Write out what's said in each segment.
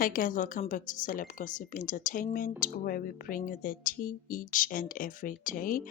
Hi guys, welcome back to Celeb Gossip Entertainment, where we bring you the tea each and every day.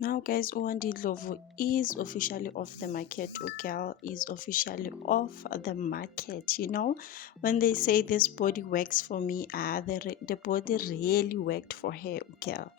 Now guys, Uwandi Dlovu is officially off the market. Ugal is officially off the market. You know, when they say this body works for me, the body really worked for her. Ugal,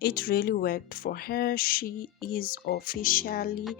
it really worked for her. She is officially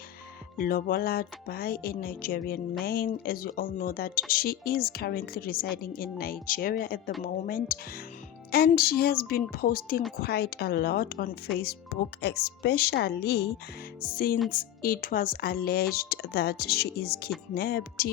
lobolad by a Nigerian man. As you all know that she is currently residing in Nigeria at the moment, and she has been posting quite a lot on Facebook, especially since it was alleged that she is kidnapped.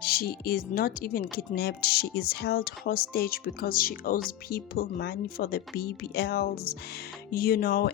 She is not even kidnapped, she is held hostage because she owes people money for the BBLs,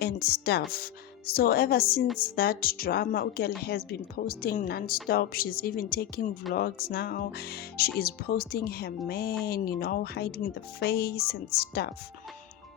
and stuff. So ever since that drama, Ugel has been posting non-stop. She's even taking vlogs now. She is posting her man, hiding the face and stuff.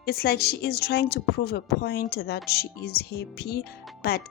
It's like she is trying to prove a point that she is happy, but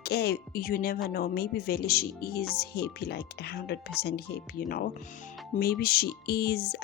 you never know. Maybe Vele she is happy, like 100% happy. Maybe she is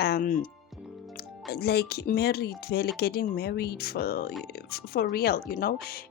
like married, Vele getting married for real,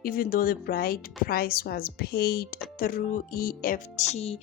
even though the bride price was paid through EFT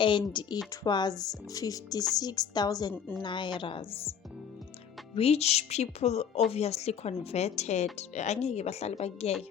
and it was 56,000 nairas, which people obviously converted. Angeke bahlale bakuyeke,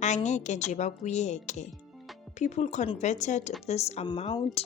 angeke nje bakuyeke. People converted this amount,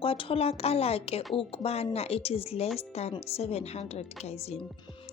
kwatholakala ke ukubana it is less than 700 guys.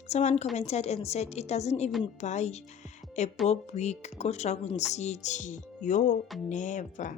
Someone commented and said it doesn't even buy a bob wig go Dragon City. Yo, never.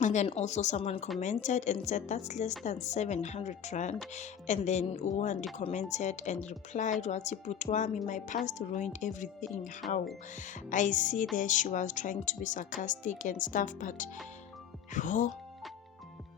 And then also someone commented and said that's less than 700 rand. And then Uwandi commented and replied, Wati Putwami, my past ruined everything. How? I see that she was trying to be sarcastic and stuff, but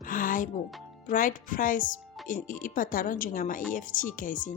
hayibo, bride price ibhadalwa njengama-EFT guys.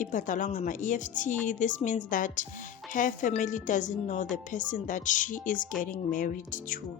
Ibhadalwa ngama-EFT. This means that her family doesn't know the person that she is getting married to,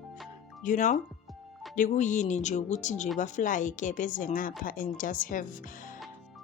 likuyini nje ukuthi nje bafly ke beze ngapha and just have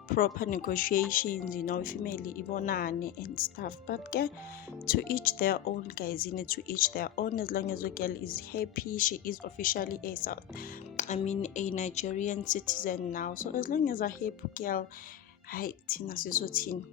proper negotiations, ifamily ibonane and stuff. But to each their own guys, to each their own. As long as the girl is happy, she is officially a Nigerian citizen now. So as long as a happy girl, hi Tina Sisotin.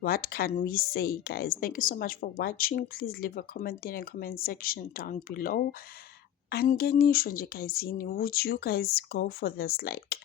What can we say, guys? Thank you so much for watching. Please leave a comment in the comment section down below. And guys, would you guys go for this, like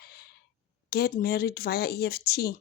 get married via EFT?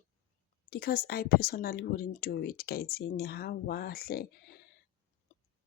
Because I personally wouldn't do it, guys.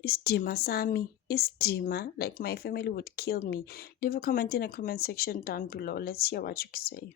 Isdima sami, isdima, like my family would kill me. Leave a comment in the comment section down below. Let's hear what you say.